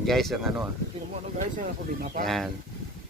Yan guys ang ano. Tingnan mo ano guys, ako din pa. Yan.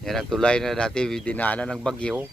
Yan ang tulay na dati dinaanan ng bagyo.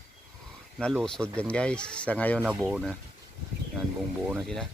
Nalusod yan guys. Sa ngayon nabuo na. Yan, buong buo na sila.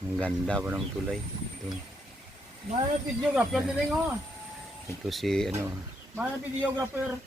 Ang ganda pa ng tulay. Ito, May videographer din oh. ito si ano. May videographer.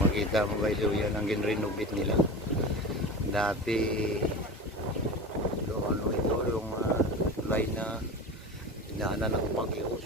Makita mo guys, so yan ang ginrenovate nila. Dati ano ito yung tulay na dinaanan ng bagyo.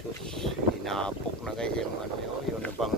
Inapok na guys yung ano yun na bang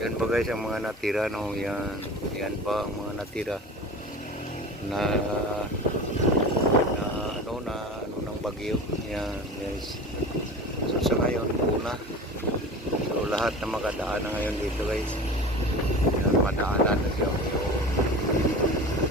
yan ba guys ang mga natira no, yan pa ang mga natira na ano ng bagyo. Yan guys, so sa ngayon buo na, so lahat na makadaan na ngayon dito guys. Yan, madaanan na siya,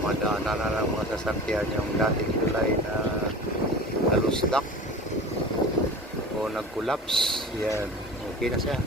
madaanan na lang mga sasakyan yung dating tulay na nalusdak o nag-collapse. Yan, okay na siya.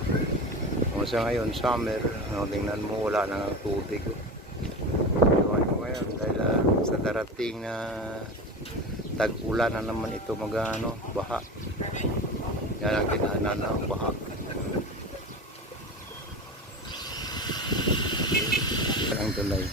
Kung sa ngayon summer, tingnan mo wala na ang tubig. So ano ngayon dahil sa darating na tag-ulan na naman ito mag-ano, baha. Yan ang dinaanan ng baha. Ang tulay.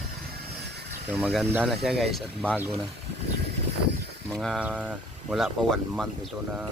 So maganda na siya guys at bago na. Mga wala pa 1 month ito na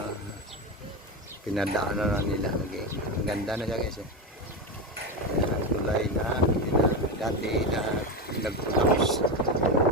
pinadaanan na nila. Okay. Ang ganda na siya guys. Yan ang tulay na dati na nag-collapse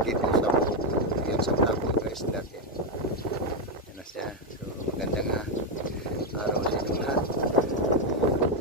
dito sa yan sa Blackwood guys dati. Yan na siya. So maganda nga araw sa inyong lahat.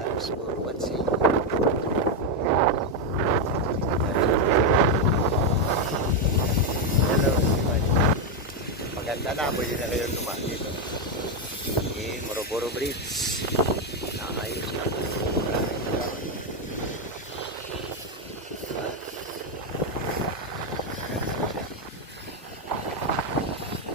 Thanks for watching. Maganda na, pwede na kayo dumaan dito. Moroboro Bridge. Nakayos na. Maraming salamat.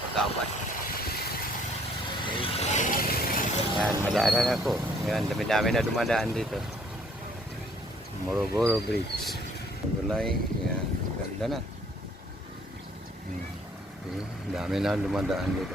Pagkawan. Yan, madaanan ako. Yan, dami-dami na dumadaan dito. Morogoro Bridge. Gulay, yan, ganda na. Okay, dami na dumadaan dito.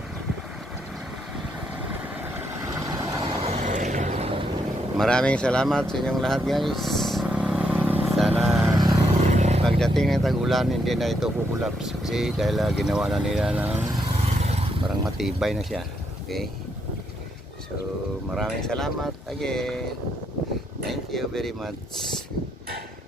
Maraming salamat sa inyong lahat guys. Sana pagdating ng tag-ulan hindi na ito kukulaps kasi dahil ginawa na nila ng parang matibay na siya. Okay, so maraming salamat again. Thank you very much.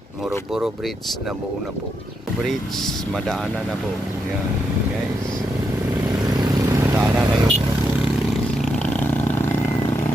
Moroboro Bridge na buo na po. Bridge, madaanan na po. Yan guys. Madaanan na yung Moroboro Bridge.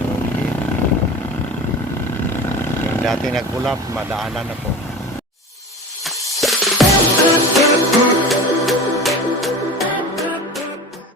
Okay. Yung dati nag-ulap, madaanan na po.